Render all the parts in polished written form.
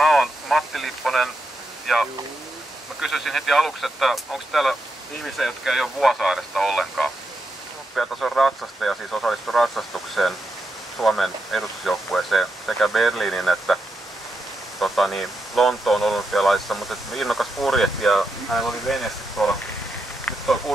Mä oon Matti Lipponen ja mä kysyisin heti aluksi, että onko täällä ihmisiä, jotka ei ole Vuosaaresta ollenkaan? Olympiatason ratsastaja siis osallistui ratsastukseen Suomen edustusjoukkueeseen sekä Berliinin että Lontoon olympialaisissa, mutta innokas purjehtija. Hänellä oli vene tuolla.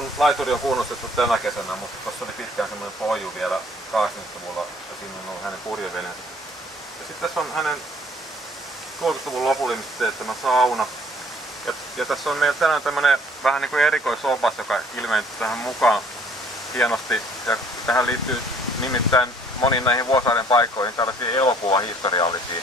Nyt laituri on kunnostettu tänä kesänä, mutta tuossa oli pitkään semmoinen poju vielä 80-luvulla ja siinä on ollut hänen purjeveneensä. Ja sitten tässä on hänen 30-luvun lopulla teettämä sauna. Ja tässä on meillä tänään tämmönen vähän niin kuin erikoisopas, joka ilmeisesti tähän mukaan hienosti. Ja tähän liittyy nimittäin moniin näihin Vuosaaren paikkoihin tällaisia elokuvahistoriallisia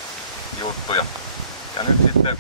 juttuja. Ja nyt sitten,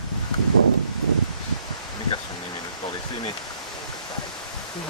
mikä sun nimi nyt oli? Sini?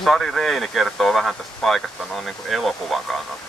Sari Reini kertoo vähän tästä paikasta noin niin kuin elokuvan kannalta.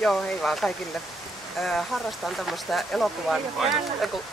Joo, hei vaan kaikille. Harrastan tämmöistä elokuvan...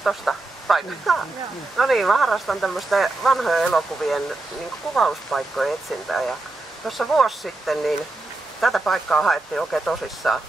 Tosta paikasta. No niin, mä harrastan tämmöistä vanhojen elokuvien niin kuvauspaikkojen etsintää. Ja tuossa vuosi sitten niin tätä paikkaa haettiin oikein tosissaan.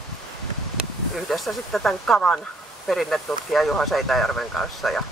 Yhdessä sitten tämän Kavan perinnetutkija Juha Seitäjärven kanssa. Ja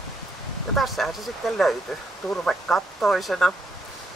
tässähän se sitten löytyi turvekattoisena.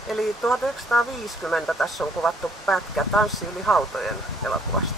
Eli 1950 tässä on kuvattu pätkä Tanssi yli hautojen elokuvasta.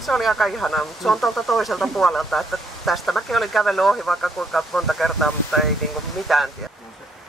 Se oli aika ihanaa, mutta se on tuolta toiselta puolelta, että tästä mäkin olin kävellyt ohi vaikka kuinka monta kertaa, mutta ei niinku mitään tiedä.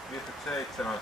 57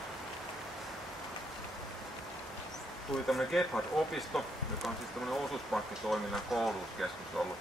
tuli tämmönen Gebhard-opisto, joka on siis tämmönen osuuspankkitoiminnan koulutuskeskus ollut.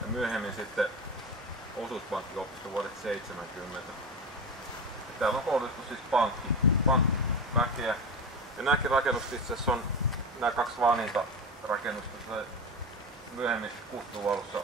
Ja myöhemmin sitten osuuspankkiopisto vuodet 70. Ja täällä on koulutettu siis pankkiväkeä. Ja nämäkin rakennukset itse asiassa on nämä kaksi vanhinta rakennusta. Myöhemmin 60-luvun alussa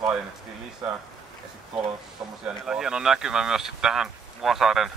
laajennettiin lisää. Ja sitten tuolla on tommosia hieno näkymä myös sitten tähän Vuosaaren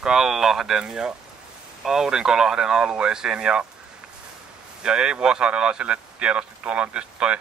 Kallahden ja Aurinkolahden alueisiin. Ja ei vuosaarelaisille tiedosti, tuolla on tietysti toi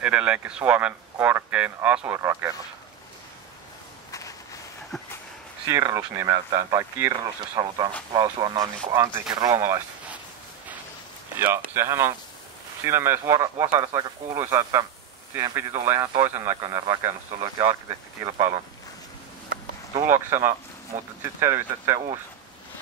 edelleenkin Suomen korkein asuinrakennus. Sirrus nimeltään, tai Kirrus, jos halutaan lausua noin niin kuin antiikin roomalaista. Ja sehän on siinä mielessä Vuosaaressa aika kuuluisa, että siihen piti tulla ihan toisen näköinen rakennus. Se oli oikein arkkitehtikilpailun tuloksena, mutta sitten selvisi, että se uusi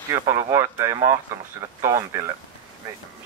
kilpailun voittaja ei mahtunut sille tontille,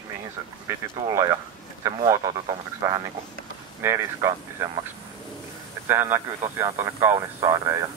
mihin se piti tulla, ja se muotoutui tommoseksi vähän niin kuin neliskanttisemmaksi. Et sehän näkyy tosiaan tuonne Kaunissaareen ja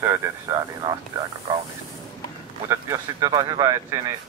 Södersäliin asti aika kauniisti. Mutta jos sitten jotain hyvää etsii, niin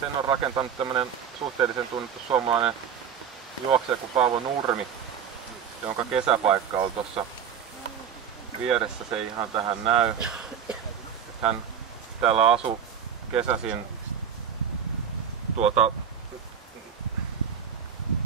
sen on rakentanut tämmönen suhteellisen tunnettu suomalainen juoksija kuin Paavo Nurmi, jonka kesäpaikka on tuossa vieressä, se ei ihan tähän näy. Hän täällä asui kesäisin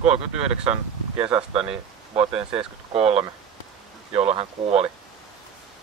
39 kesästä niin vuoteen 73, jolloin hän kuoli.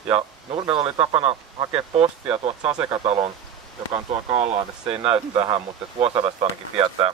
Ja Nurmella oli tapana hakea postia tuolta Sasekatalon, joka on tuolla Kallahdessa. Se ei näy tähän, mutta Vuosaaresta ainakin tietää.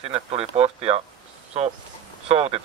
Sinne tuli posti ja souti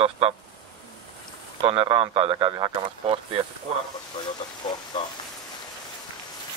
tonne rantaan ja kävi hakemassa postia ja sitten Kunakasta jo tässä kohtaa.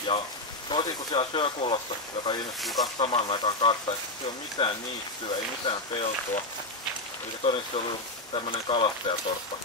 Ja toisin kuin siellä Sjökullassa, joka ilmestyi myös samaan aikaan karttaissa, ei ole mitään niittyä, ei mitään peltoa. Eli todennäköisesti oli tämmönen kalastajatorppa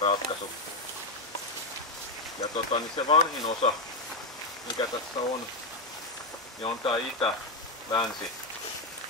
ratkaisu. Ja niin se vanhin osa, mikä tässä on, niin on tää itä-länsi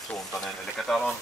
suuntainen. Eli täällä on,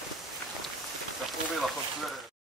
tässä Uvilassa on pyörinyt